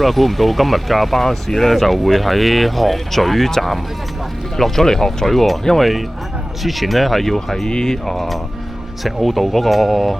好啦，估唔到今日架巴士咧就會喺鶴咀站落咗嚟鶴咀喎，因為之前咧係要喺石澳道嗰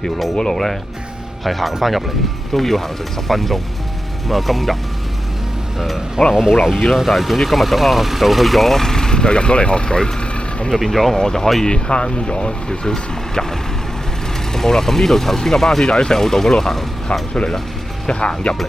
條路嗰度咧係行翻入嚟，都要行成10分鐘。咁啊，今日可能我冇留意啦，但係總之今日就去咗，就入咗嚟鶴咀，咁就變咗我就可以慳咗少少時間。咁好啦，咁呢度頭先個巴士就喺石澳道嗰度行出嚟啦，即係行入嚟。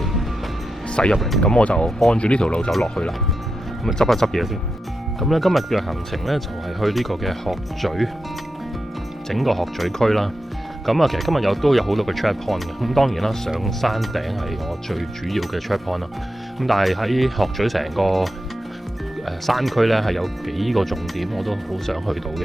駛入嚟，咁我就按住呢條路就落去啦。咁啊，執一執嘢先。咁咧，今日嘅行程咧就係去呢個嘅鶴咀，整個鶴咀區啦。咁啊，其實今日都有好多個 check point 嘅。咁當然啦，上山頂係我最主要嘅 check point 啦。咁但係喺鶴咀成個山區咧係有幾個重點，我都好想去到嘅。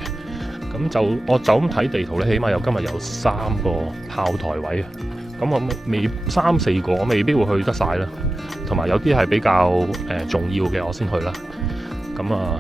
咁我就咁睇地圖咧，起碼今日有3個炮台位。咁我未3、4個，我未必會去得晒啦。同埋有啲係比較重要嘅，我先去啦。咁啊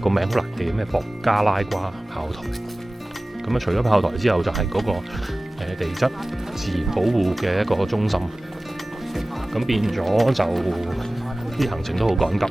個名好難記，咩博加拉瓜炮台。咁啊，除咗炮台之後，就係嗰個地質自然保護嘅一個中心。咁變咗就啲行程都好趕急。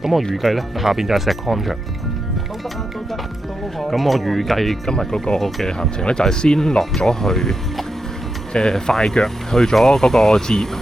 咁我預計咧，下邊就係石礦場。都得。咁我預計今日嗰個嘅行程咧，就係先落咗去。快腳去咗嗰個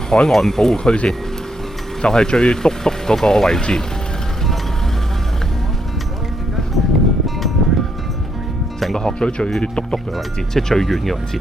海岸保護區先，就係最篤嗰個位置，成個鶴咀最篤嘅位置，即係最遠嘅位置。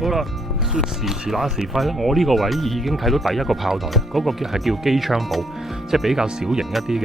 好啦，說時遲那時快咧，我呢個位已經睇到第一個炮台，嗰個係叫機槍堡，即係比較小型一啲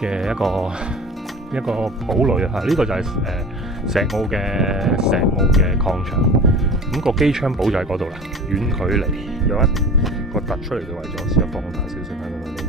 嘅一個堡壘啊！呢個就係石澳嘅礦場，咁個機槍堡就喺嗰度啦，遠距離有一個突出嚟嘅位置，我試下放大少少睇到呢邊。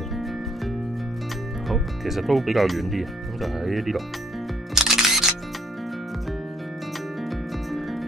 好，其實都比較遠啲嘅，咁就喺呢度。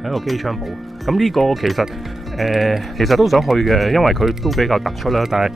喺個機槍堡，咁呢個其實都想去嘅，因為佢都比較突出啦。但係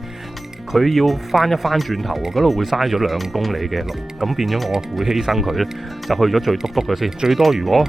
佢要翻一翻轉頭，嗰度會嘥咗2公里嘅路，咁變咗我會犧牲佢咧，就去咗最篤嘅先。最多如果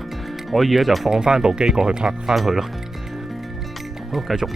可以咧，就放翻部機過去拍翻去咯。好，繼續。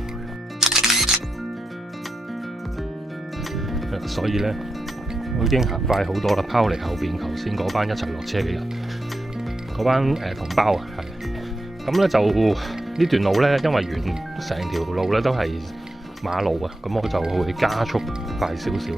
所以咧，我已經行快好多啦，拋離後邊頭先嗰班一齊落車嘅人，嗰班同胞啊，係。咁咧就呢段路咧，因為成條路咧都係馬路啊，咁我就會加速快少少，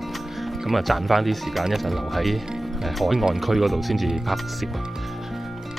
咁啊賺翻啲時間，一陣留喺海岸區嗰度先至拍攝。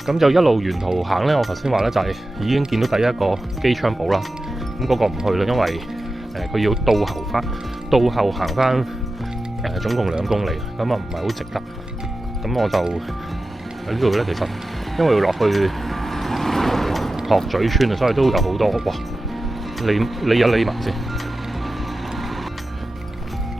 咁就一路沿途行咧，我頭先話咧就係已經見到第一個機槍堡啦。咁嗰個唔去啦，因為佢要倒後行翻總共2公里，咁啊唔係好值得。咁我就喺呢度咧，其實因為要落去鶴咀村啊，所以都有好多哇！你有理埋先，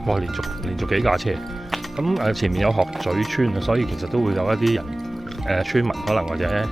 哇！連續幾架車，咁前面有鶴咀村啊，所以其實都會有一啲人村民可能或者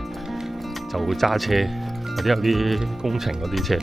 就會揸車，或者有啲工程嗰啲車。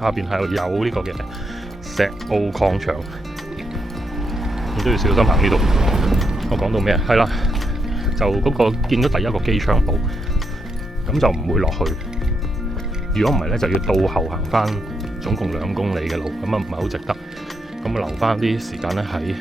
下邊係有呢個嘅石澳礦場，你都要小心行呢度。我講到咩啊？係啦，就嗰個見到第一個機槍堡，咁就唔會落去。如果唔係咧，就要倒後行翻總共2公里嘅路，咁啊唔係好值得。咁啊留翻啲時間咧喺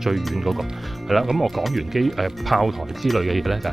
最遠嗰個係啦。咁我講完炮台之類嘅嘢咧，就係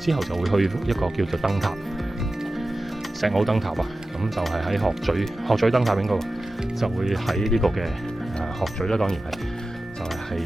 之後就會去一個叫做燈塔，石澳燈塔啊。咁就係喺鶴咀燈塔應該就會喺呢個嘅鶴咀啦。當然係就係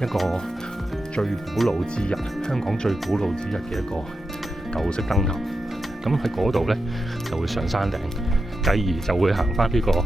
一個最古老之一，香港最古老之一嘅一個舊式燈塔。咁喺嗰度咧就會上山頂，繼而就會行翻呢個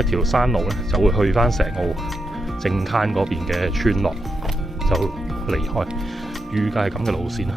一條山路咧，就會去翻石澳正灘嗰邊嘅村落，就離開。預計係咁嘅路線啦。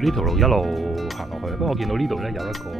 住呢條路一路行落去。不過我見到呢度咧有一個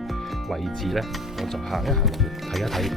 位置咧，我就行一行落去睇一睇，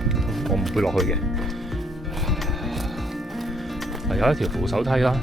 我唔會落去嘅。有一條扶手梯啦。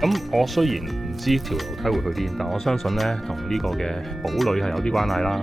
咁我雖然唔知條樓梯會去邊，但我相信咧同呢個嘅堡壘係有啲關係啦。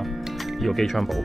呢個機槍堡。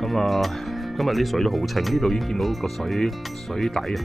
咁啊，今日啲水都好清，呢度已經見到個水底啊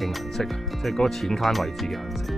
嘅顏色，即係嗰個淺灘位置嘅顏色。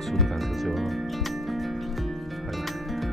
轉近少少咯，係啦。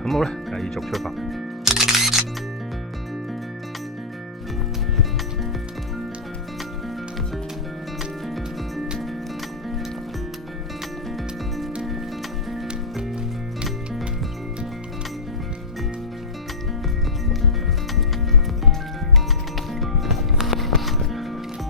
咁好啦，繼續出發。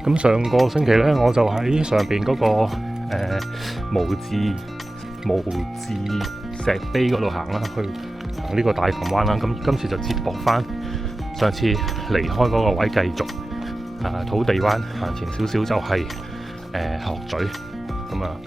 咁上個星期咧，我就喺上邊嗰個無字石碑嗰度行啦，去行呢個大琴灣啦。咁今次就接駁翻上次離開嗰個位，繼續土地灣行前少少就係鶴咀。咁啊，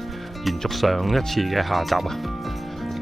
延續上一次嘅下集啊。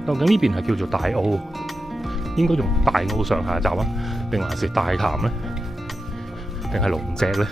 究竟呢邊係叫做大澳，應該用大澳上下集啊，定還是大潭咧，定係龍脊咧？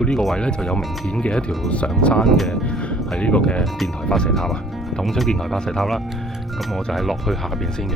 呢個位咧就有明顯嘅一條上山嘅係呢個嘅電台發射塔啊，統稱電台發射塔啦。咁我就係落去下邊先嘅，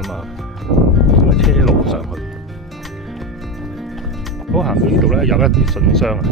咁啊，因為車路上去。好，行到呢度咧有一啲筍傷啊，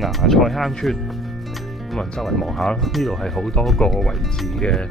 芽菜坑村。咁啊，周圍望下啦，呢度係好多個位置嘅，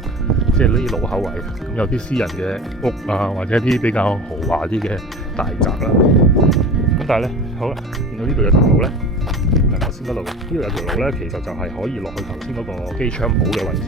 即係呢啲路口位。咁有啲私人嘅屋啊，或者啲比較豪華啲嘅大宅啦。咁但係咧，好啦，見到呢度有條路咧，頭先嗰度呢度有條路咧，其實就係可以落去頭先嗰個機槍堡嘅位置。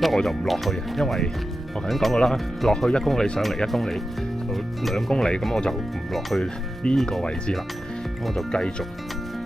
不過我就唔落去啊，因為我頭先講過啦，落去1公里上嚟1公里到2公里，咁我就唔落去呢個位置啦。咁我就繼續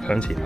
向前行，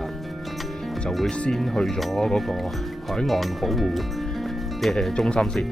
就會先去咗嗰個海岸保護嘅中心先。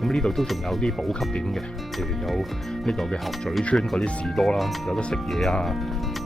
咁呢度都仲有啲補給點嘅，譬如有呢個嘅鶴咀村嗰啲士多啦，有得食嘢啊，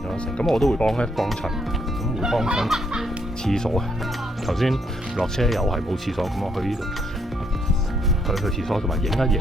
有得食。咁我都會幫襯，咁會幫襯廁所啊。頭先落車又係冇廁所，咁我去呢度去廁所，同埋影一影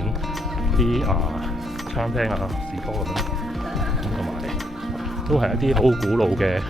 啲餐廳啊、士多咁樣。咁同埋都係一啲好古老嘅、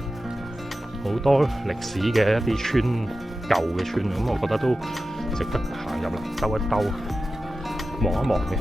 好多歷史嘅一啲村，舊嘅村。咁我覺得都值得行入嚟兜一兜。望一望嘅，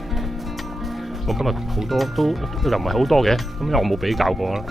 我今日好多都又唔係好多嘅，咁因為我冇比較過啦，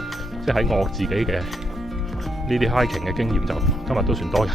即係喺我自己嘅呢啲 hiking 嘅經驗，就今日都算多人。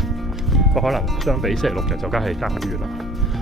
不過可能相比星期六日就梗係爭好遠啦，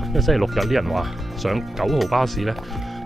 因為星期六日啲人話上9號巴士咧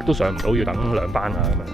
都上唔到，要等2班啊咁樣。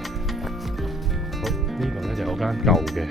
好，呢度咧就有間舊嘅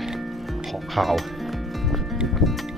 學校，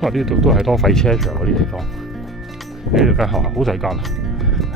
因為呢度都係多廢車場嗰啲地方。呢度間學校好細間。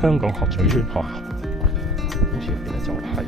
香港鶴咀村學校，好似入邊咧就係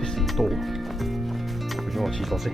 啲士多。去咗個廁所先，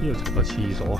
呢度就係個廁所啊！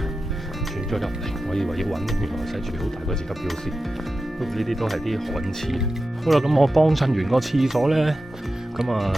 轉咗入嚟，我以為要揾，原來寫住好大個字級標示。不過呢啲都係啲旱廁。好啦，咁我幫襯完個廁所咧，咁啊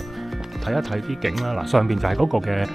睇一睇啲景啦。嗱，上邊就係嗰個嘅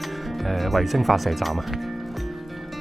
衛星發射站啊。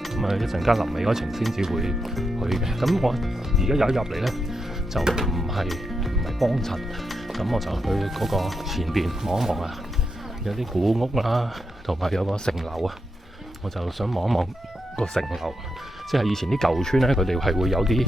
咁啊，一陣間臨尾嗰程先至會去嘅。咁我而家有一入嚟咧，就唔係幫襯，咁我就去嗰個前邊望一望啊，有啲古屋啦，同埋有個城樓啊，我就想望一望個城樓，即係以前啲舊村咧，佢哋係會有啲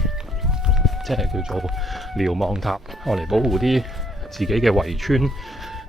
即係叫做瞭望塔，我嚟保護啲自己嘅圍村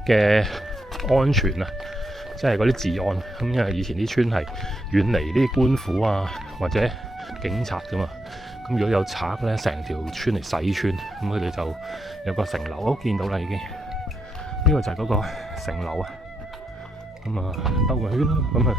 嘅安全啊。即係嗰啲治安，咁因為以前啲村係遠離啲官府啊或者警察噶嘛，咁如果有賊咧，成條村嚟洗村，咁佢哋就有個城樓，我見到啦已經。呢個就係嗰個城樓啊，咁啊兜個圈啦，咁啊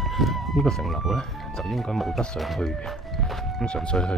呢個城樓咧就應該冇得上去嘅，咁純粹去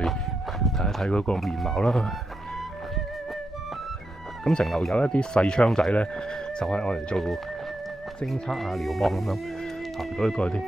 睇一睇嗰個面貌啦。咁城樓有一啲細窗仔咧，就係我嚟做偵測啊、瞭望咁樣，行到一個添，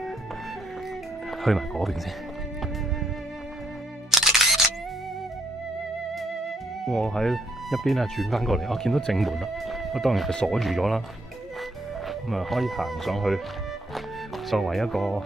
去埋嗰邊先。我喺一邊啊轉翻過嚟，我見到正門啦，我當然係鎖住咗啦。咁啊可以行上去，作為一個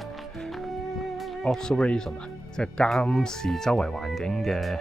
observation 啊，即係監視周圍環境嘅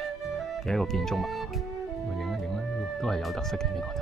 一個建築物。咁影一影啦，都係有特色嘅呢個就。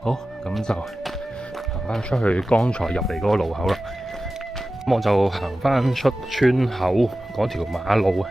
好，咁就行翻出去剛才入嚟嗰個路口啦。咁我就行翻出村口嗰條馬路啊。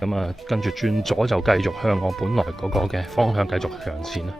咁啊，跟住轉左就繼續向我本來嗰個嘅方向繼續向前啦。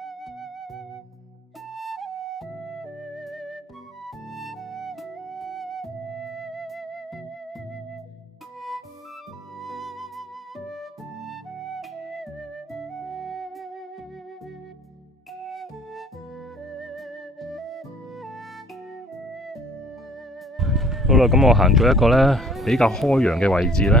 好啦，咁我行咗一個咧比較開揚嘅位置咧，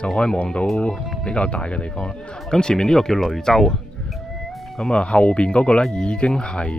就可以望到比較大嘅地方啦。咁前面呢個叫雷洲啊，咁啊後邊嗰個咧已經係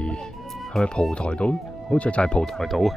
咪蒲台島？好似就係蒲台島啊。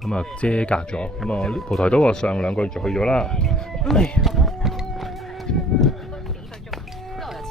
咁啊遮隔咗，咁啊蒲台島我上兩個月就去咗啦。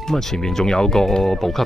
咁啊前面仲有個補給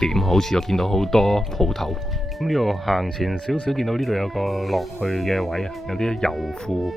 點，好似我見到好多鋪頭。咁呢度行前少少，見到呢度有個落去嘅位啊，有啲油庫、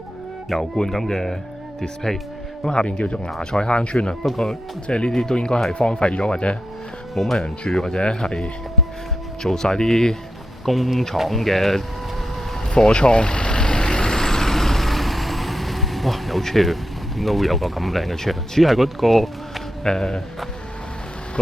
油罐咁嘅 display。咁下邊叫做芽菜坑村啊，不過即係呢啲都應該係荒廢咗，或者冇乜人住，或者係做晒啲工廠嘅貨倉。哇！有車，點解會有個咁靚嘅車？似係嗰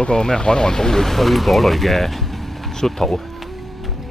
個咩海岸保護區嗰類嘅xuất土。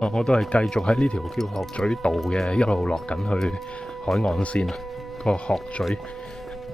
我都係繼續喺呢條叫鶴咀道嘅一路落緊去海岸線個鶴咀，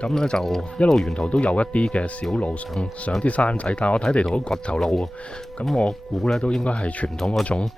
咁咧就一路沿途都有一啲嘅小路上啲山仔，但係我睇地圖都掘頭路喎，咁我估咧都應該係傳統嗰種，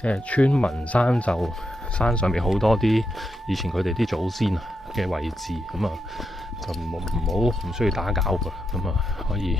即係村民山就山上面好多啲以前佢哋啲祖先嘅位置，咁啊就唔需要打攪㗎，咁啊可以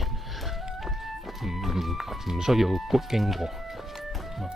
唔需要經過。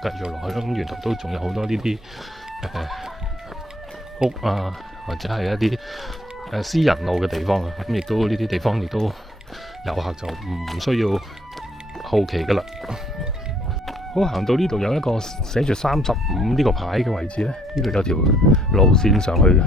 繼續落去，咁沿途都仲有好多呢啲屋啊，或者係一啲私人路嘅地方啊，咁亦都呢啲地方亦都遊客就唔需要好奇噶啦。好，行到呢度有一個寫住35呢個牌嘅位置咧，呢度有條路線上去嘅，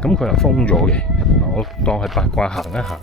咁佢係封咗嘅，我當係八卦行一行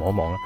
望一望啦。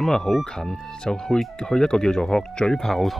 咁啊，好近就去一個叫做鶴咀炮台，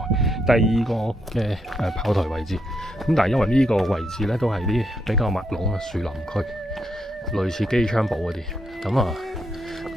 第二個嘅炮台位置。咁但係因為呢個位置咧都係啲比較密攏嘅樹林區，類似機槍堡嗰啲。咁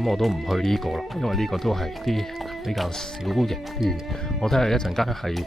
我都唔去呢個啦，因為呢個都係啲比較小型啲嘅。我睇下一陣間係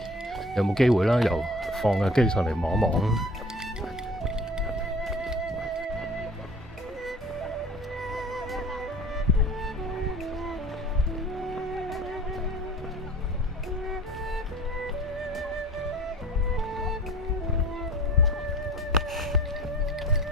有冇機會啦，又放個機上嚟望一望。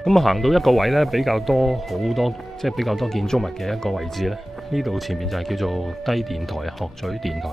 咁啊，行到一個位咧，比較多好多，即係比較多建築物嘅一個位置咧。呢度前面就係叫做低電台啊，鶴咀電台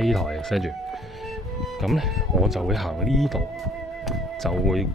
低台寫住。咁咧，我就會行呢度，就會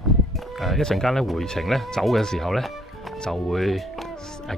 一陣間咧回程咧走嘅時候咧，就會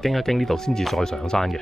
經一經呢度先至再上山嘅。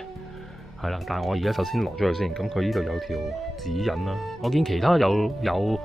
係啦，但係我而家首先落咗去先。咁佢呢度有條指引啦，我見其他有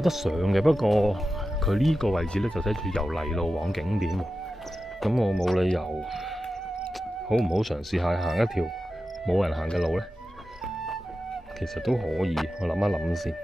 得上嘅，不過佢呢個位置咧就寫住由泥路往景點喎，咁我冇理由好唔好嘗試下行一條冇人行嘅路咧？其實都可以，我諗一諗先。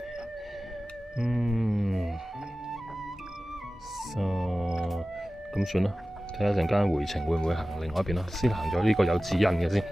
咁算啦，睇下陣間回程會唔會行另外一邊咯。先行咗呢個有指引嘅先，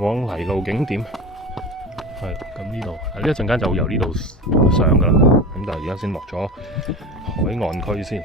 往泥路景點。係啦，咁呢度呢一陣間就會由呢度上噶啦，咁但係而家先落咗海岸區先。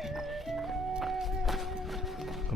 咁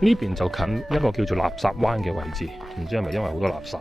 呢邊就近一個叫做垃圾灣嘅位置，唔知係咪因為好多垃圾？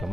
咁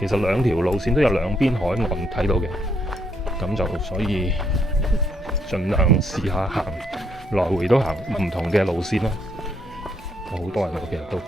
其實兩條路線都有兩邊海岸睇到嘅，咁就所以盡量試下行來回都行唔同嘅路線咯。好多人喎，其實都。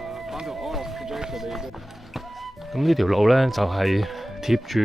咁呢條路呢，就係貼住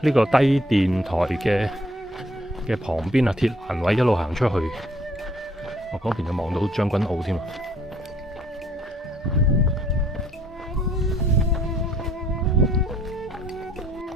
呢個低電台嘅旁邊啊，鐵欄位一路行出去。我嗰邊就望到將軍澳添啊！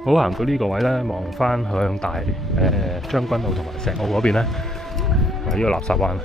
好，行到呢個位呢，望翻向將軍澳同埋石澳嗰邊呢，係呢個垃圾灣。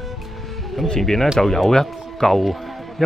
咁前邊呢，就有一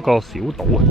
個小島啊。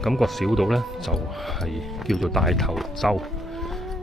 咁個小島呢，就係叫做大頭洲。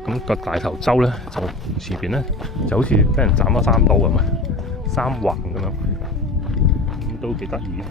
咁個大頭洲呢，就前邊呢，就好似俾人斬咗3刀咁啊，3橫咁樣，咁都幾得意。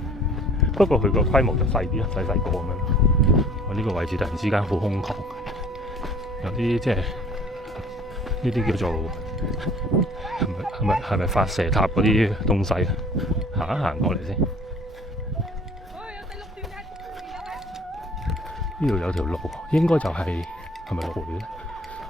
不過佢個規模就細啲啦，細個咁樣。我呢個位置突然之間好空曠，有啲即係呢啲叫做係咪發射塔嗰啲東西？行一行過嚟先。呢度有條路，應該就係咪路嚟咧？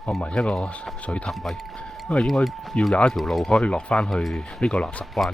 唔係一個水潭位，因為應該要有一條路可以落翻去呢個垃圾灣。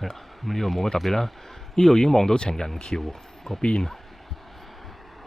係啦，咁呢度冇乜特別啦。呢度已經望到情人橋嗰邊，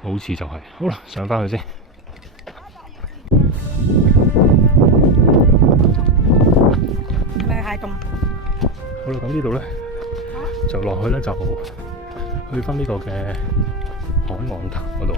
好似就係。好啦，上翻去先。咩係咁？好啦，咁呢度咧就落去咧，就去翻呢個嘅海岸潭嗰度。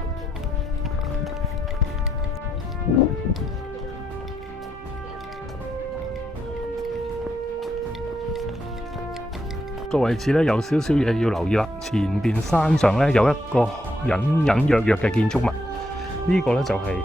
個位置咧有少少嘢要留意啦。前邊山上咧有一個隱隱約約嘅建築物，呢個咧就係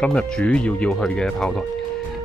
今日主要去嘅炮台，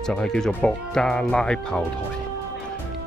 就係叫做博加拉炮台。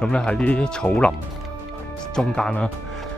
咁咧喺啲草林中間啦。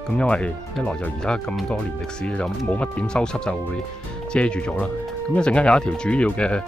咁因為一來就而家咁多年歷史，就冇乜點修葺，就會遮住咗啦。咁一陣間有一條主要嘅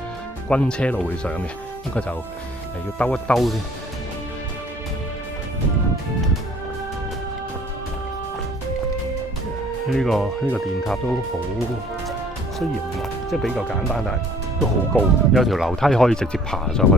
軍車路會上嘅，咁佢就要兜一兜先。呢個電塔都好，雖然唔係即係比較簡單，但係都好高，有條樓梯可以直接爬上去。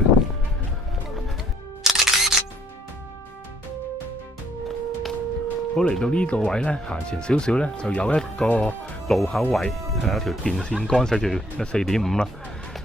好，嚟到呢度位咧，行前少少咧，就有一個路口位，係有條電線杆寫住4.5啦。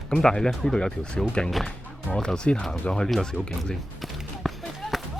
咁但係咧，呢度有條小徑嘅，我就先行上去呢個小徑先。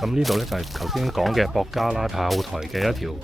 咁呢度咧就係頭先講嘅博加拉炮台嘅一條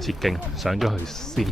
捷徑，上咗去先。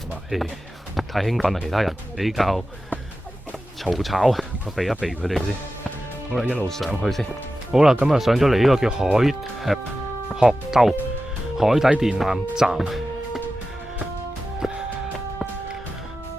同埋太興奮啦，其他人比較嘈吵，我避一避佢哋先。好啦，一路上去先。好啦，咁啊上咗嚟呢個叫鶴兜海底電纜站。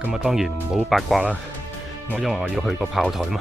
咁啊當然唔好八卦啦，因為我要去個炮台嘛。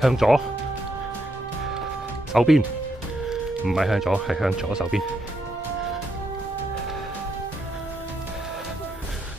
向左手邊，唔係向左，係向左手邊，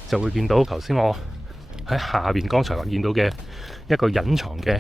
就會見到頭先我喺下邊剛才話見到嘅一個隱藏嘅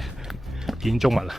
建築物啦。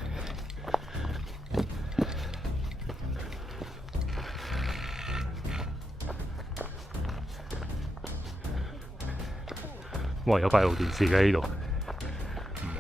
哇！有閉路電視嘅呢度，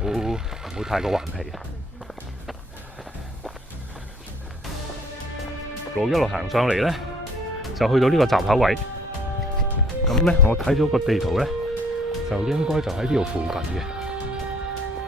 唔好太過頑皮。路一路行上嚟咧，就去到呢個閘口位。咁咧，我睇咗個地圖咧，就應該就喺呢度附近嘅。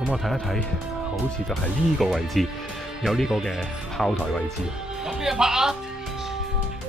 咁我睇一睇，好似就係呢個位置有呢個嘅炮台位置。有邊日拍啊？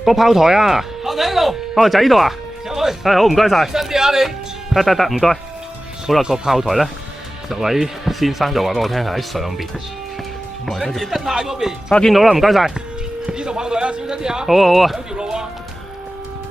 個炮台啊！炮台喺度。哦，就喺呢度啊！上去。係好，唔該晒。新啲啊你。得，唔該。好啦，個炮台咧，就位先生就話俾我聽係喺上邊。跟住燈塔嗰邊。啊，見到啦，唔該晒。呢度炮台啊，小心啲啊！好啊。兩條路啊。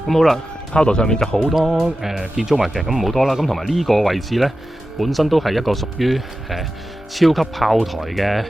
咁好啦，炮台上面就好多建築物嘅，咁唔好多啦。咁同埋呢個位置咧，本身都係一個屬於超級炮台嘅，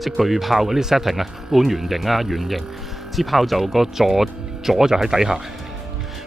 即係巨炮嗰啲 setting 啊，半圓形啊、圓形支炮就個座就喺底下。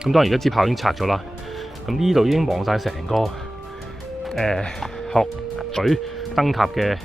咁當然而家支炮已經拆咗啦。咁呢度已經望晒成個鶴咀燈塔嘅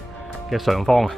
上方啊！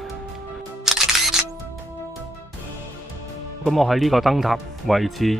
咁我喺呢個燈塔位置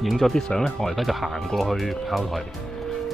影咗啲相咧，我而家就行過去炮台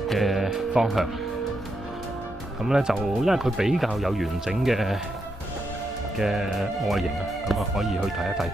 嘅方向。咁咧就因為佢比較有完整嘅外形啊，咁啊可以去睇一睇。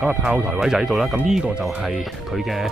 咁啊炮台位就喺度啦，咁呢個就係佢嘅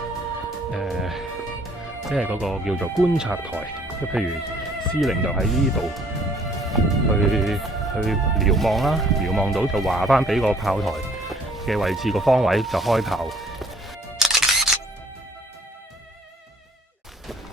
即係嗰個叫做觀察台，即係譬如司令就喺呢度去瞭望啦，瞭望到就話翻俾個炮台嘅位置個方位就開炮。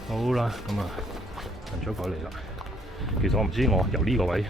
好啦，咁啊行咗過嚟啦。其實我唔知我由呢個位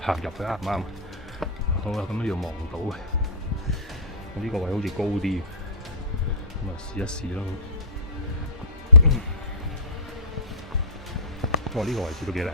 行入去啱唔啱。好啦，咁呢度望到嘅，呢個位好似高啲，咁啊試一試咯。哇！呢個位置都幾靚。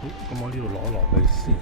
好，咁我呢度攞落去先。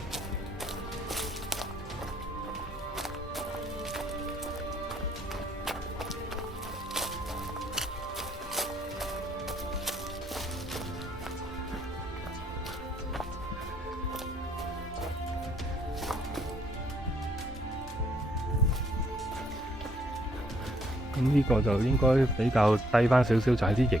咁呢個就應該比較低翻少少，就係啲營，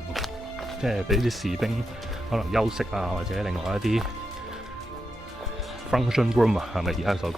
即係俾啲士兵可能休息啊，或者另外一啲 function room 啊，係咪而家所講？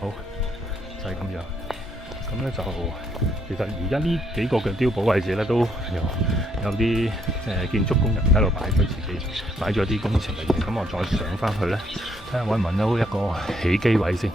好，就係咁樣。咁咧就其實而家呢幾個嘅碉堡位置咧，都有啲建築工人喺度擺咗自己擺咗啲工程嘅嘢。咁我再上翻去咧，睇下揾唔揾到一個起機位先。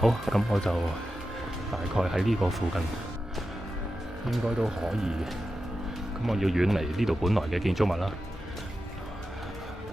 好，咁我就大概喺呢個附近應該都可以嘅。咁我要遠離呢度本來嘅建築物啦。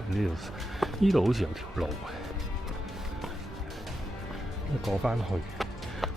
呢度好似有條路，過翻去，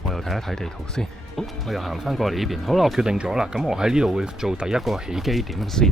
我又睇一睇地圖先。好，我又行翻過嚟呢邊。好啦，我決定咗啦。咁我喺呢度會做第一個起機點先，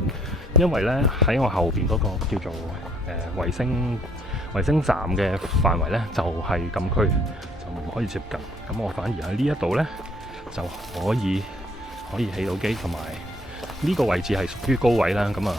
因為咧喺我後邊嗰個叫做衛星站嘅範圍咧就係禁區，就唔可以接近。咁我反而喺呢一度咧就可以起到機，同埋呢個位置係屬於高位啦，咁啊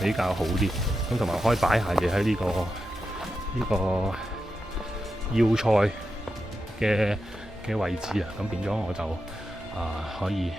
比較好啲。咁同埋可以擺下嘢喺呢個要塞嘅位置啊，咁變咗我就可以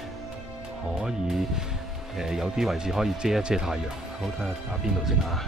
有啲位置可以遮一遮太陽。好，睇下打邊度先啊！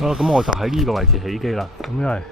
咁我就喺呢個位置起機啦。咁因為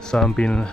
上邊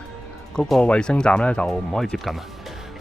嗰個衛星站咧就唔可以接近啦。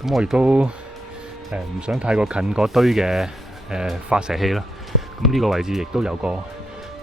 咁我亦都唔想太過近嗰堆嘅發射器啦。咁呢個位置亦都有個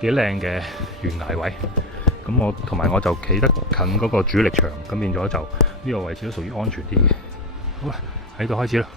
幾靚嘅懸崖位。咁我就企得近嗰個主力牆，咁變咗就呢個位置都屬於安全啲嘅。好啦，喺度開始啦。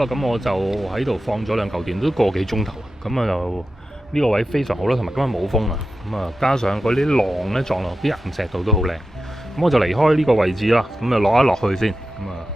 啦，咁我就喺度放咗2嚿電，都個幾鐘頭。咁啊就呢個位非常好啦，同埋今日冇風啊。咁啊加上嗰啲浪咧撞落啲岩石度都好靚。咁我就離開呢個位置啦，咁啊落一落去先。咁啊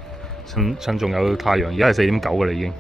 趁仲有太陽，而家係4點9嘅啦已經。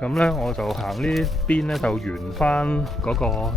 咁咧我就行呢邊咧，就沿翻嗰個，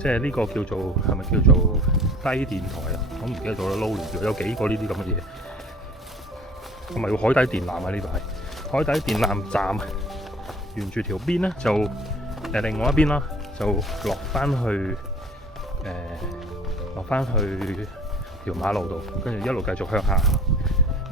即係呢個叫做係咪叫做低電台啊？我唔記得咗啦，撈亂咗，有幾個呢啲咁嘅嘢。同埋海底電纜啊，呢度係海底電纜站，沿住條邊咧就另外一邊啦，就落翻去條馬路度，跟住一路繼續向下。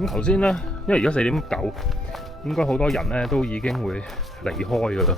咁頭先咧，因為而家4點9，應該好多人咧都已經會離開㗎啦。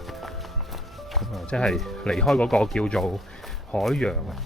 即係離開嗰個叫做海洋啊。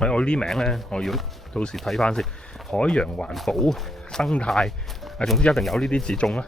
喺我呢名咧，我要到時睇翻先。海洋環保生態總之一定有呢啲字中啦。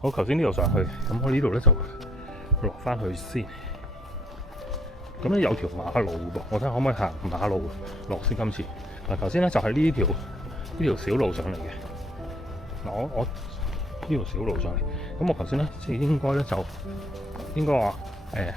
好，頭先呢度上去，咁我呢度咧就落翻去先。咁咧有條馬路噃，我睇下可唔可以行馬路落先。今次嗱，頭先咧就係呢條小路上嚟嘅。嗱，我呢條小路上嚟，咁我頭先咧即係應該話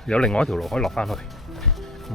有另外一條路可以落翻去。咁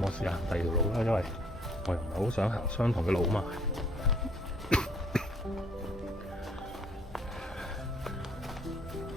我試下第二條路啦，因為我又唔係好想行相同嘅路啊嘛。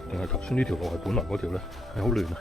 定係頭先呢條路係本來嗰條咧？係好亂啊，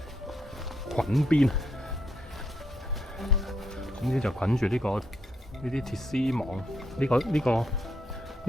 捆邊。咁呢就捆住呢啲鐵絲網，呢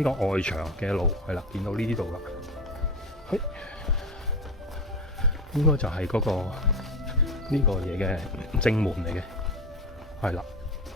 個外牆嘅路係啦，見到呢度啦。嘿，應該就係嗰個呢個嘢嘅正門嚟嘅，係啦，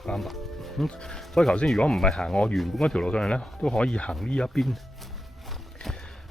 啱啦。咁所以頭先如果唔係行我原本嗰條路上嚟咧，都可以行呢一邊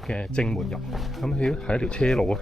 嘅正門入。咁呢係一條車路啊，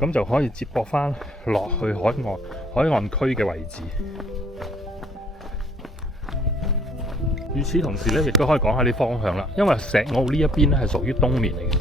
咁就可以接駁翻落去海岸區嘅位置。與此同時咧，亦都可以講下啲方向啦。因為石澳呢一邊咧係屬於東面嚟嘅，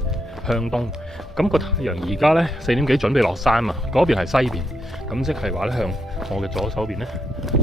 向東。咁個太陽而家咧4點幾準備落山嘛，嗰邊係西邊。咁即係話咧向我嘅左手邊咧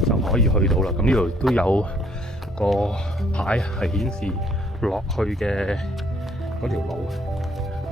就可以去到啦。咁呢度都有個牌係顯示落去嘅嗰條路。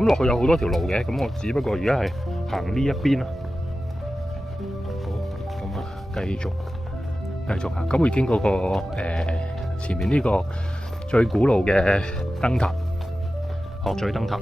咁落去有好多條路嘅，咁我只不過而家係行呢一邊啦。好，咁啊繼續行。咁會經過個前面呢個最古老嘅燈塔，鶴咀燈塔。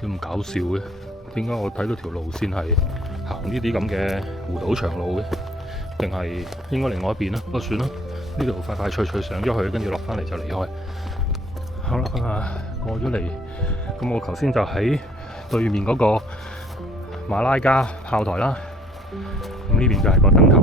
點咁搞笑嘅？點解我睇到條路線係行呢啲咁嘅湖島長路嘅？定係應該另外一邊啦？不過算啦，呢度快脆上咗去，跟住落翻嚟就離開。好啦，咁啊過咗嚟，咁我頭先就喺對面嗰個馬拉加炮台啦，咁呢邊就係個燈塔。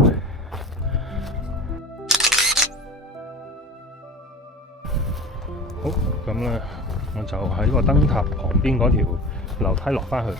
好，咁咧我就喺個燈塔旁邊嗰條樓梯落翻去。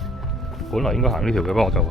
本來應該行呢條嘅，不過我就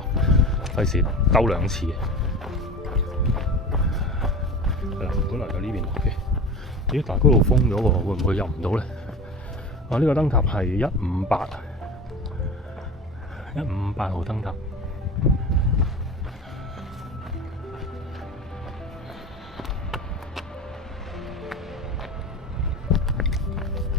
費事兜2次。係啦，本來就呢邊落嘅。咦？但係嗰度封咗喎，會唔會入唔到咧？啊！呢個燈塔係158號燈塔。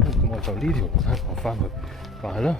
咁我就呢條樓梯落翻去，但係咧，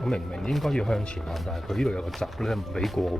我明應該要向前行，但係佢呢度有個閘咧唔俾過，咁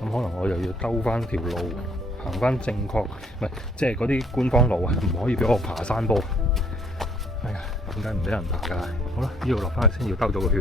可能我又要兜翻條路，行翻正確，唔係即係嗰啲官方路啊，唔可以俾我爬山坡。哎呀，點解唔俾人爬㗎？好啦，呢度落翻去先，要兜咗個圈。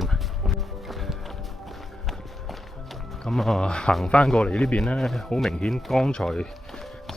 咁啊，行翻過嚟呢邊咧，好明顯剛才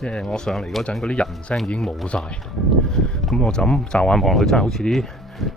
即係我上嚟嗰陣，嗰啲人聲已經冇晒。咁我就咁驟眼望落去，真係好似啲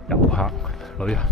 遊客女啊，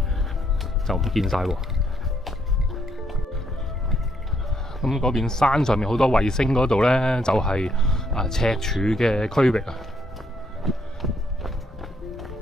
就唔見晒喎。咁嗰邊山上面好多衛星嗰度咧，就係赤柱嘅區域啊。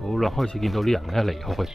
好啦，開始見到啲人咧離開，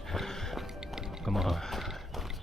咁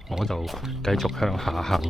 我就繼續向下行，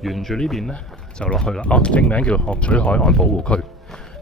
沿住呢邊咧就落去啦。正名叫鶴咀海岸保護區。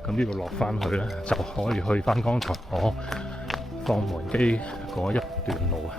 咁呢度落翻去咧，就可以去翻剛才我放無人機嗰一段路啊。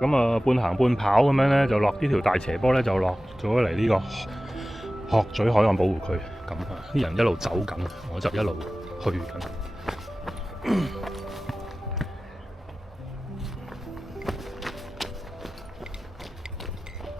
咁半行半跑咁樣咧，就落呢條大斜坡咧，就落咗嚟呢個鶴咀海岸保護區。咁啲人一路走緊，我就一路去緊。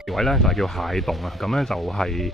條位咧就係叫蟹洞啊。咁咧就係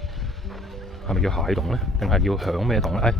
咪叫蟹洞咧？定係叫響咩洞咧？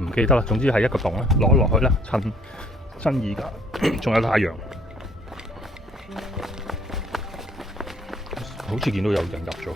唔記得啦。總之係一個洞啦，落去啦，趁真而家仲有太陽。好似見到有人入咗去，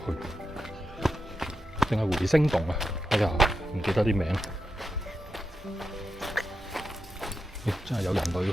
定係回聲洞啊？哎呀，唔記得啲名。真係有人類。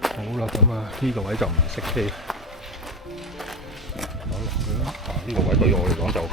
好啦，咁呢個位就唔識飛，攞落去啦。呢個位對我嚟講就好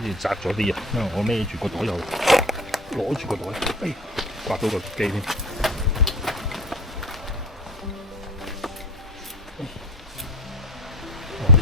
似窄咗啲啊，因為我孭住個袋又攞住個袋，刮到個機添。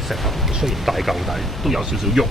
石頭雖然大嚿，但係都有少少喐。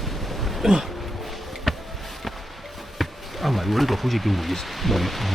唔係喎，呢度好似叫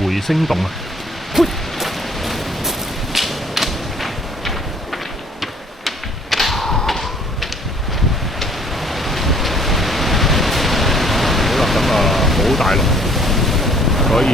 回聲洞啊！好啦，咁好大浪，所以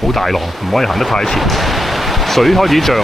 好大浪，唔可以行得太前。水開始漲。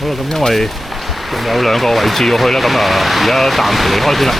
好啦，咁因為仲有2個位置要去啦，咁而家暫時離開先啦。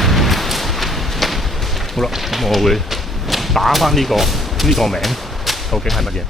好啦，咁我會打返呢個名，究竟係乜嘢？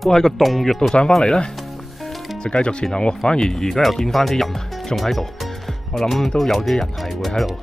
都喺個洞穴度上返嚟咧，就繼續前行喎。反而而家又見返啲人仲喺度，我諗都有啲人係會喺度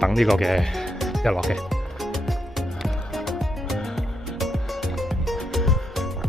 等呢個嘅日落嘅。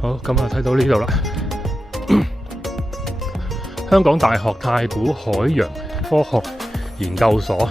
好，咁睇到呢度啦。香港大學太古海洋科學研究所，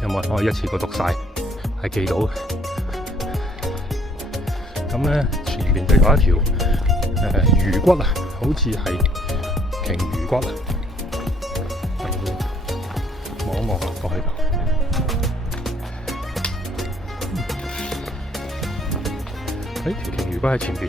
有冇人可以一次過讀晒？係記到嘅。咁咧，前面就有一條魚骨啊，好似係鯨魚骨啊。望一望過去度。條鯨魚骨喺前邊，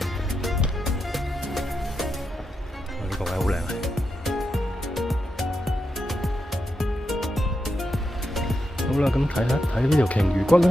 呢個位好靚啊！好啦，咁睇呢條鯨魚骨啦。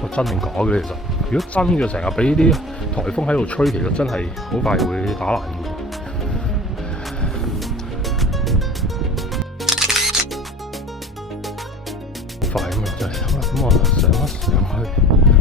我真定假嘅其實？如果真嘅，成日俾啲颱風喺度吹，其實真係好快會打爛嘅。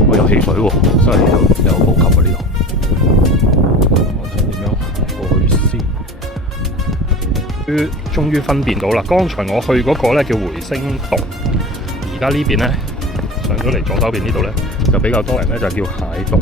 我有汽水喎，真係有補給啊呢度。我睇點樣過去先。終於分辨到啦，剛才我去嗰個咧叫回聲洞，而家呢邊咧上咗嚟左手邊呢度咧就比較多人咧就叫蟹洞。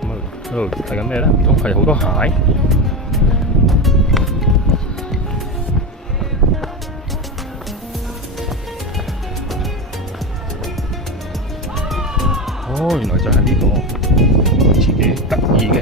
咁啊喺度睇緊咩咧？唔通係好多蟹？哦，原來就係呢個自己得意嘅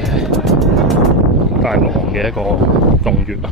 大浪嘅一個洞穴啊！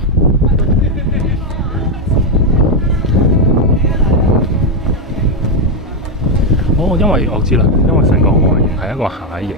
哦，因為我知啦，因為成個外形係一個蟹形，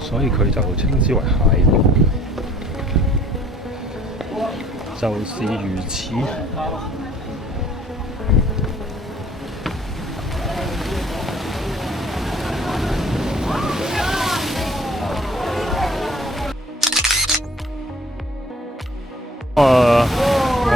所以佢就稱之為蟹洞，就是如此。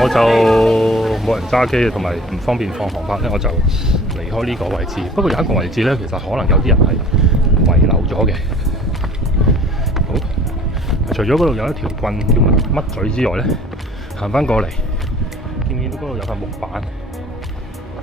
我就冇人揸機，同埋唔方便放航拍咧，我就離開呢個位置。不過有一個位置咧，其實可能有啲人係遺留咗嘅。好，除咗嗰度有一條棍叫乜嘴之外咧，行翻過嚟，見唔見到嗰度有塊木板？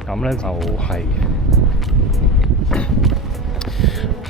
咁咧就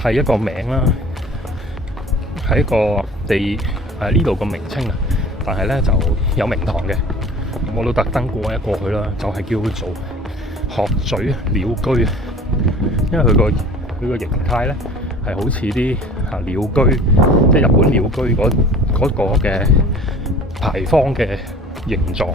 係一個名啦，係一個地呢度個名稱啊。但係咧就有名堂嘅，我都特登過去啦，就係叫做鶴咀鳥居，因為佢個形態咧係好似啲鳥居，即係日本鳥居嗰個嘅牌坊嘅形狀，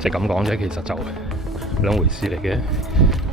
即係咁講啫。其實就兩回事嚟嘅。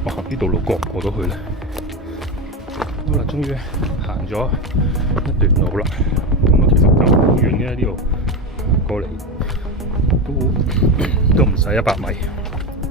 哇！呢度路過唔過到去咧？好啦，終於行咗一段路啦。咁啊，其實就好遠嘅呢度。過嚟都唔使100米，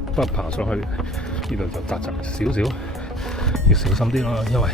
不過爬上去呢度就窄少少，要小心啲啦，因為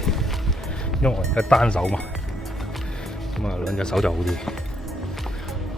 我而家單手嘛，咁啊兩隻手就好啲。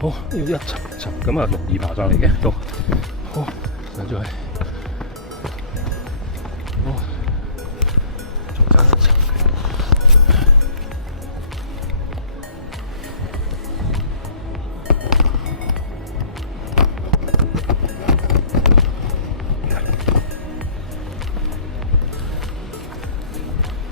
好，要一層層咁啊容易爬上嚟嘅都。好，上咗去，好，仲爭一層。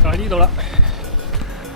就喺呢度啦，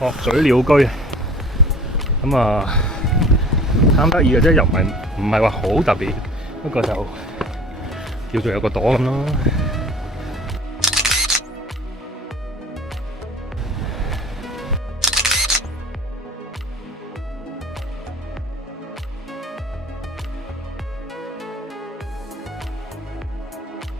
鶴咀鳥居。咁啊，貪得意嘅啫，又唔係話好特別，不過就叫做有個朵咁咯。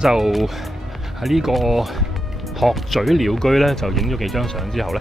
就喺呢個鶴咀鳥居咧，就影咗幾張相之後咧，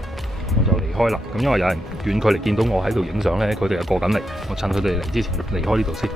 我就離開啦。咁因為有人遠距離見到我喺度影相咧，佢哋又過緊嚟，我趁佢哋嚟之前離開呢度先。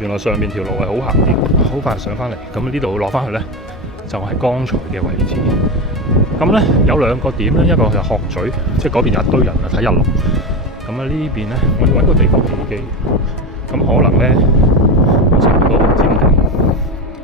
原來上面條路係好行啲，好快上翻嚟。咁呢度落翻去咧，就係剛才嘅位置。咁咧有兩個點咧，一個就係鶴咀，即係嗰邊有一堆人啊睇日落。咁啊呢邊咧，我要揾個地方起機。咁可能咧，我差唔多尖頂。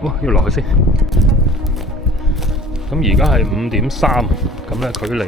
哇，要落去先。咁而家係5:03，咁咧距離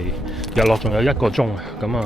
日落仲有1個鐘。咁啊，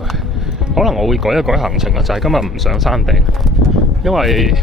可能我會改一改行程啊，就係今日唔上山頂，因為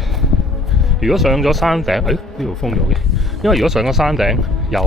如果上咗山頂，呢度封咗嘅。因為如果上咗山頂又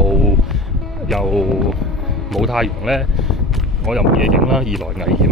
冇太陽咧，我又冇嘢影啦，二來危險。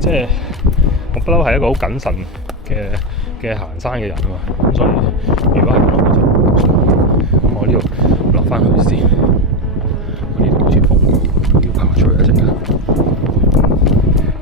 即係我不嬲係一個好謹慎嘅行山嘅人啊嘛，咁所以如果係咁，我呢度落翻去先。呢度好似風雨，要爬出去一陣間。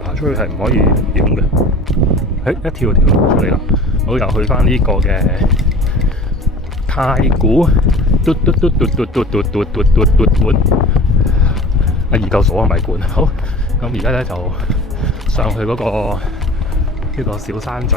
爬出去係唔可以影嘅。一跳就跳出嚟啦！我又去翻呢個嘅太古嘟二嚿鎖係咪館？好，咁而家咧就上去嗰個呢個小山咀。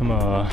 咁啊，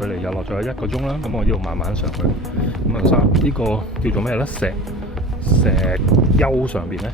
距離日落仲有1個鐘啦。咁我呢度慢慢上去。咁啊，呢個叫做咩咧？石丘上邊咧，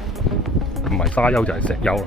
唔係沙丘就係石丘啦，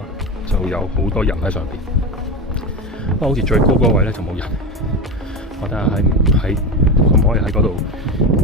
就有好多人喺上邊。不過好似最高嗰位咧就冇人。我睇下可唔可以喺嗰度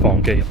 放機。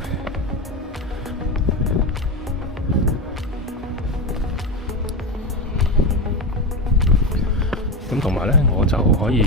咁同埋咧，我就可以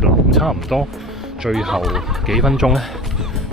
留差唔多最後幾分鐘咧，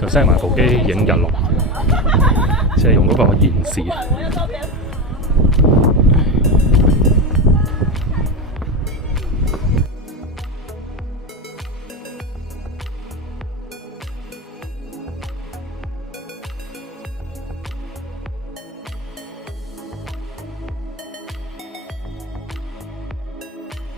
就 set 埋部機影日落，即係用嗰個延時。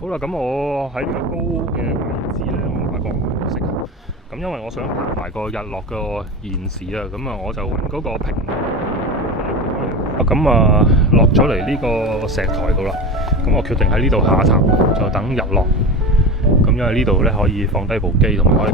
好啦，咁我喺呢個高嘅位置咧，我發覺唔係好適合。咁因為我想拍埋個日落個現時啊，咁啊我就揾嗰個屏幕。咁啊落咗嚟呢個石台度啦，咁我決定喺呢度下集就等日落。咁因為呢度咧可以放低部機，同埋可以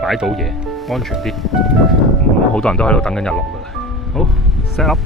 擺到嘢，安全啲。咁好多人都喺度等緊日落㗎啦。好 ，set up。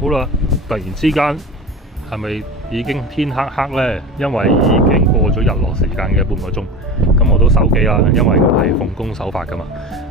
好啦，突然之間係咪已經天黑黑呢？因為已經過咗日落時間嘅半個鐘，咁我都手機啦，因為我係奉公守法噶嘛。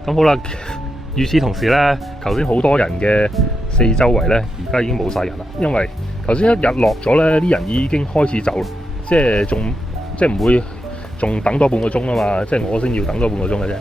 咁好啦，與此同時呢，頭先好多人嘅四周圍呢，而家已經冇晒人啦，因為頭先一日落咗呢，啲人已經開始走啦，即係唔會仲等多半個鐘啊嘛，即係我先要等多半個鐘嘅啫。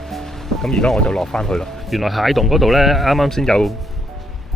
咁而家我就落翻去啦。原來蟹洞嗰度呢，啱啱先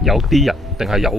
有啲人，定係有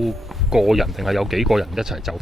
個人，定係有幾個人一齊走。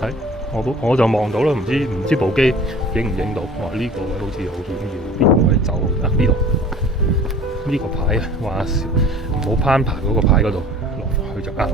係，我就望到啦，唔知部機影唔影到。哇！呢個位好似好重要，邊個位走啊？呢度呢個牌啊，話唔好攀爬嗰個牌嗰度落去就啱。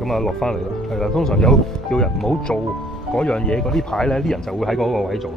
咁啊，落翻嚟啦，係啦。通常有叫人唔好做嗰樣嘢，嗰啲牌咧，啲人就會喺嗰個位做。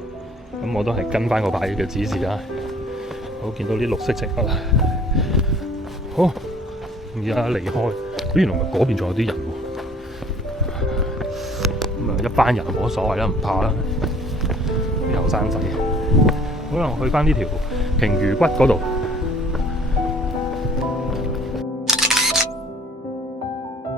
咁我都係跟翻個牌嘅指示啦。好，見到啲綠色植物啦。好，而家離開。原來嗰邊仲有啲人喎。咁啊，一班人冇乜所謂啦，唔怕啦。啲後生仔，可能去翻呢條鯨魚骨嗰度。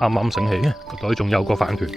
啱啱醒起，個袋仲有個飯團。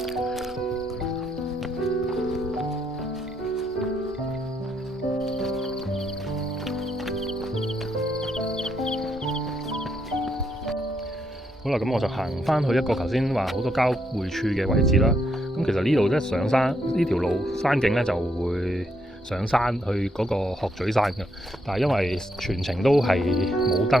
好啦，咁我就行翻去一個頭先話好多交匯處嘅位置啦。咁其實呢度咧上山呢條路山徑咧就會上山去嗰個鶴咀山嘅，但係因為全程都係冇燈，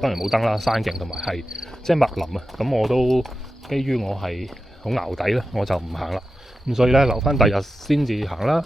當然冇燈啦，山徑同埋係即係密林啊。咁我都基於我係好淆底咧，我就唔行啦。咁所以咧留翻第日先至行啦。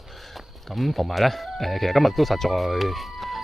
咁同埋咧其實今日都實在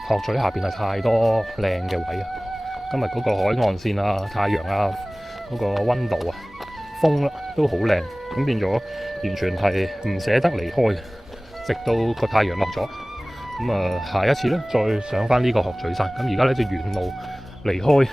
鶴咀下邊係太多靚嘅位啊！今日嗰個海岸線啊、太陽啊、嗰個溫度啊、風都好靚，咁變咗完全係唔捨得離開嘅，直到個太陽落咗。咁啊，下一次咧再上翻呢個鶴咀山。咁而家咧就沿路離開。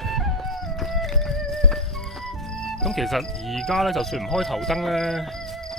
咁其實而家咧就算唔開頭燈咧，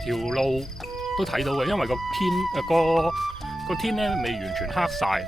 條路都睇到嘅，因為個天咧未完全黑晒，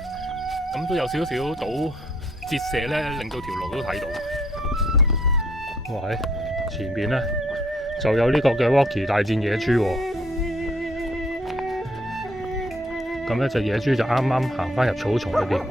咁都有少少倒折射咧，令到條路都睇到。哇！喺前邊咧就有呢個嘅 Rocky 大戰野豬喎。咁咧隻野豬就啱啱行翻入草叢裏邊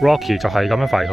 ，Rocky 就係咁樣吠佢。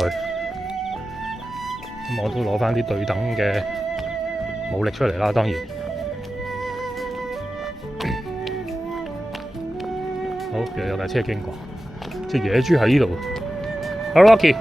咁我都攞翻啲對等嘅武力出嚟啦，當然。好，又有架車經過，隻野豬喺呢度。Hello Rocky，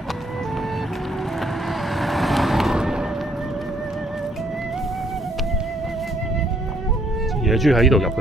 野豬喺呢度入去。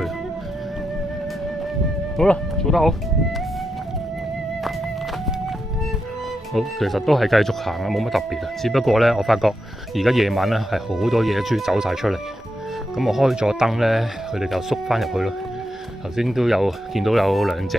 好啦，做得好。好，其實都係繼續行啊，冇乜特別啊。只不過咧，我發覺而家夜晚咧係好多野豬走晒出嚟。咁我開咗燈咧，佢哋就縮翻入去咯。頭先都有見到有2隻。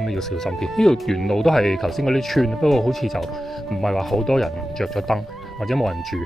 咁要小心啲，呢度沿路都係頭先嗰啲村，不過好似就唔係話好多人着咗燈，或者冇人住。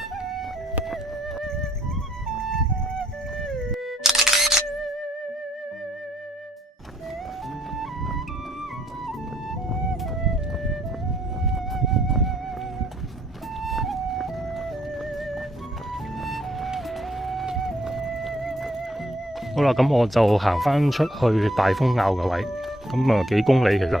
好啦，咁我就行翻出去大風坳嘅位，咁啊幾公里其實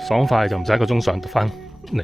爽快就唔使1個鐘上翻嚟。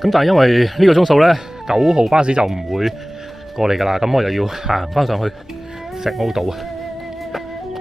咁但係因為呢個鐘數咧，9號巴士就唔會過嚟㗎啦，咁我又要行翻上去石澳道啊，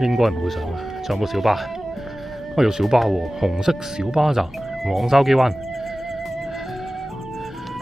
應該唔會上啊。仲有冇小巴？有小巴喎，紅色小巴站往筲箕灣。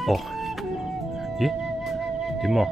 哦，咦？點啊？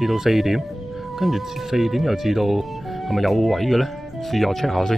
至到4點。跟住4點又至到係咪有位嘅咧？試下 check 下先。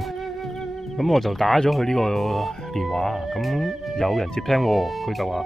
咁我就打咗佢呢個電話，咁有人接聽喎。佢就話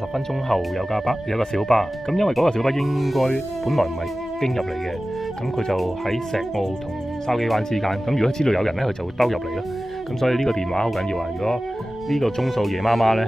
10分鐘後有個小巴。咁因為嗰個小巴應該本來唔係經入嚟嘅，咁佢就喺石澳同筲箕灣之間。咁如果知道有人咧，佢就會兜入嚟咯。咁所以呢個電話好緊要啊！如果呢個鐘數夜媽媽咧，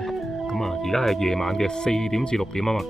咁啊而家係夜晚嘅4點至6點啊嘛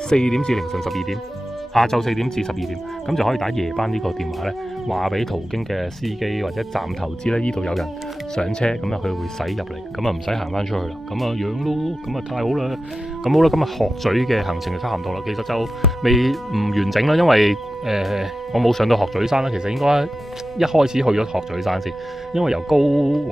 ，4點至凌晨12點。下晝4點至12點，咁就可以打夜班呢個電話咧，話俾途經嘅司機或者站頭知咧，呢度有人上車，咁啊佢會駛入嚟，咁啊唔使行翻出去啦，咁啊樣咯，咁啊太好啦，咁好啦，咁啊鶴咀嘅行程就差唔多啦，其實就未唔完整啦，因為我冇上到鶴咀山啦，其實應該一開始去咗鶴咀山先，因為由高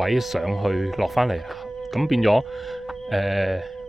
位上去落翻嚟，咁變咗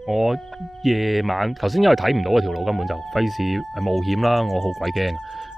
我夜晚頭先因為睇唔到嗰條路，根本就費事冒險啦，我好鬼驚，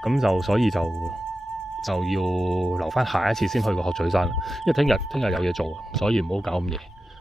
咁就所以就要留翻下一次先去個鶴咀山啦，因為聽日有嘢做，所以唔好搞咁夜。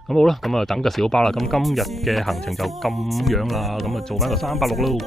咁好啦，咁啊等個小巴啦，咁今日嘅行程就咁樣啦，咁啊做翻個386咯。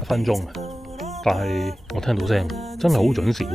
1分鐘，但係我聽到聲，真係好準時喎。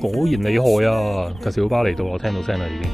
果然厲害啊！個小巴嚟到，我聽到聲啦已經。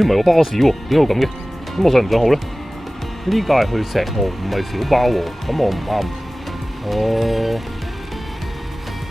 咦，唔係個巴士喎，點解會咁嘅？咁我上唔上好咧？呢架係去石澳，唔係小巴喎。咁我唔啱。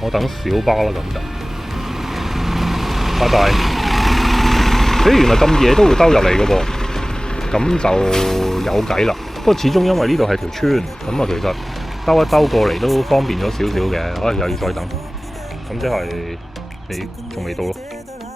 我等小巴啦，咁就。拜拜。原來咁夜都會兜入嚟嘅噃。咁就有計啦。不過始終因為呢度係條村，咁啊其實兜一兜過嚟都方便咗少少嘅，又要再等，咁即係你仲未到咯。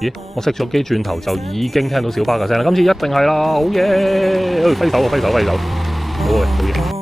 咦，我熄咗機轉頭就已經聽到小巴嘅聲啦，今次一定係啦，好嘢！揮手啊，揮手，揮手，好嘅，好嘢。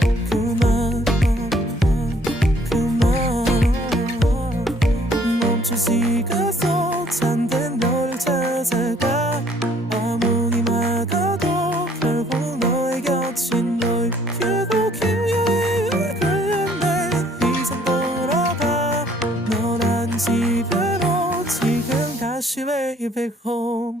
Back home.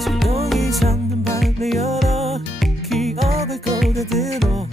조용히 잠든 밤을 열어 기억을 꺼내들어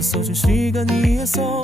써준 시간이어서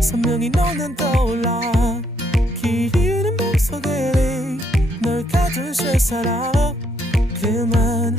선명히 너는 떠올라 길이는 맘속에 널 가둔 실사라 그만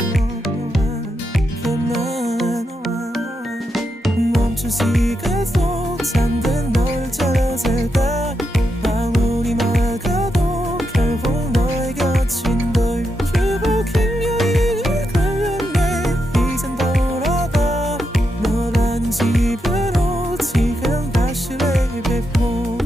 멈춘 시간 속 잠든 널 찾아가 아무리 막아도 결국 너의 곁인 걸 유복인 여인을 걸렸네 이젠 돌아가 너라는 집으로 지금 다시 way back home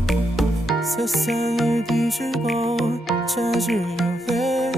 세상을 뒤집어 찾으려 해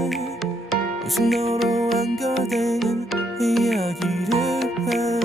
오직 너로 완결되는 이야기를 해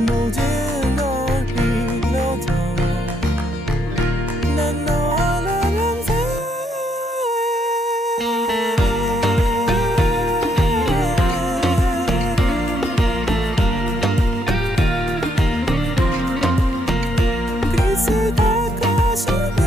모든 걸 잃어도 난 너 하나면 돼 빛을 닦아주며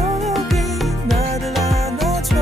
나를 안아줘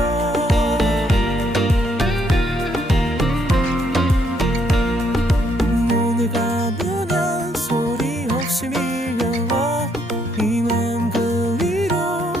문을 감으면 소리 없이 밀려와 이 맘 그리로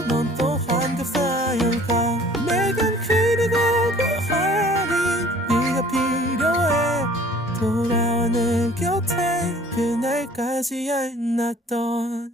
넌 또 한겹 쌓여가 내겐 그리고 보아린 네가 필요해 돌아와 내 곁에 그날까지 얄났던